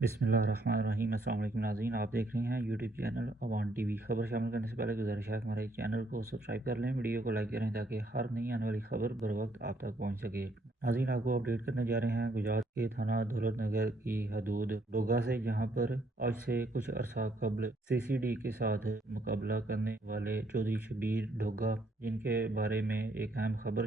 बिस्मिल्लाहिर्रहमानिर्रहीम। अस्सलाम वालेकुम नाज़रीन, आप देख रहे हैं यूट्यूब चैनल अवान टीवी। खबर शामिल करने से पहले गुजारिश है कि हमारे चैनल को सब्सक्राइब कर लें, वीडियो को लाइक करें ताकि हर नई आने वाली खबर बर वक्त आप तक पहुंच सके। नाज़रीन, आपको अपडेट करने जा रहे हैं गुजरात के थाना दौलत नगर की हदूद डोगा से, जहां पर आज से कुछ अरसा कबल सीसीडी के साथ मुकाबला करने वाले चौधरी शबीर डोगा, जिनके बारे में एक अहम खबर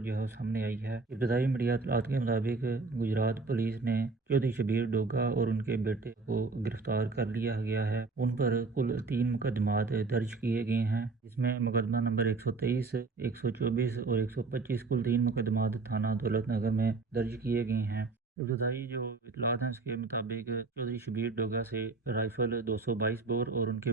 जो है सामने आई है। इब्तदाई मीडिया इत्तलात के मुताबिक गुजरात पुलिस ने चौधरी शबीर डोगा और उनके बेटे को गिरफ्तार कर लिया गया है। उन पर कुल 3 मुकदमात दर्ज किए गए हैं, जिसमें मुकदमा नंबर 123, 124 और 125 कुल 3 मुकदमात थाना दौलत नगर में दर्ज किए गए हैं। इब्तदाई जो इतलात हैं उसके मुताबिक चौधरी शबीर डोगा से राइफल 222 बोर और उनके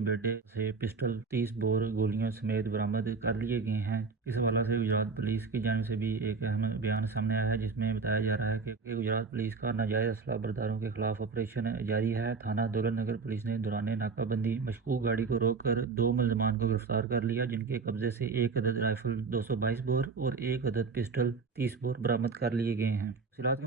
बेटे से पिस्टल 30 बोर गोलियों समेत बरामद कर लिए गए हैं। इस हवाले से गुजरात पुलिस की जानिब से भी एक अहम बयान सामने आया है, जिसमें बताया जा रहा है कि गुजरात पुलिस का नाजायज़ असला बरदारों के खिलाफ ऑपरेशन जारी है। थाना दौलत नगर पुलिस ने दौरान नाकाबंदी मशकूक गाड़ी को रोककर 2 मुलजमान को गिरफ्तार कर लिया, जिनके कब्जे से एक अदद राइफल 222 बोर और एक अदद पिस्टल 30 बोर बरामद कर लिए गए हैं। तफसीलात के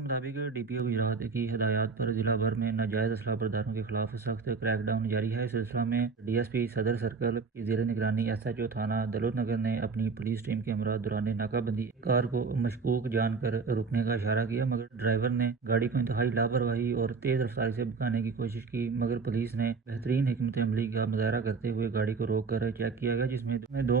मुताबिक डीपीओ गुजरात की हिदायत पर जिला भर में नाजायज़ असला बरदारों के खिलाफ सख्त क्रैकडाउन जारी है। इस सिलसिले में डीएसपी सदर सर्कल की ज़ेर निगरानी एसएचओ थाना दौलत नगर ने अपनी पुलिस टीम के हमरा दौरान नाकाबंदी कार को मशकूक जानकर रुकने का इशारा किया, मगर ड्राइवर ने गाड़ी को इंतहाई लापरवाही और तेज़ रफ्तारी से भगाने की कोशिश की, मगर पुलिस ने बेहतरीन हिकमत अमली का मुजाहरा करते हुए गाड़ी को रोक कर चेक किया गया, जिसमें 2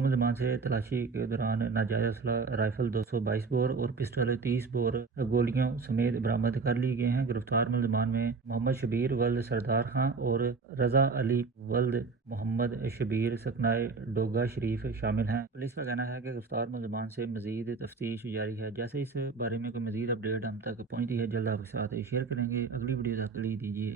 मुलजमान से तलाशी के दौरान नाजायज़ असला राइफल 222 बोर और पिस्टल 30 बोर गोलियों समेत बरामद कर लिए गए हैं। गिरफ्तार मुलजमान में मोहम्मद शबीर वल्द सरदार खां और रजा अली वल्द मोहम्मद शबीर सकनाए डोगा शरीफ शामिल हैं। पुलिस का कहना है कि गिरफ्तार मुलजमान से मजीद तफ्तीश जारी है। जैसे इस बारे में कोई मजीद अपडेट हम तक पहुंचती है, जल्द आपके साथ शेयर करेंगे। अगली वीडियो तक के लिए दीजिए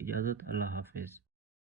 इजाज़त। अल्लाह हाफिज़।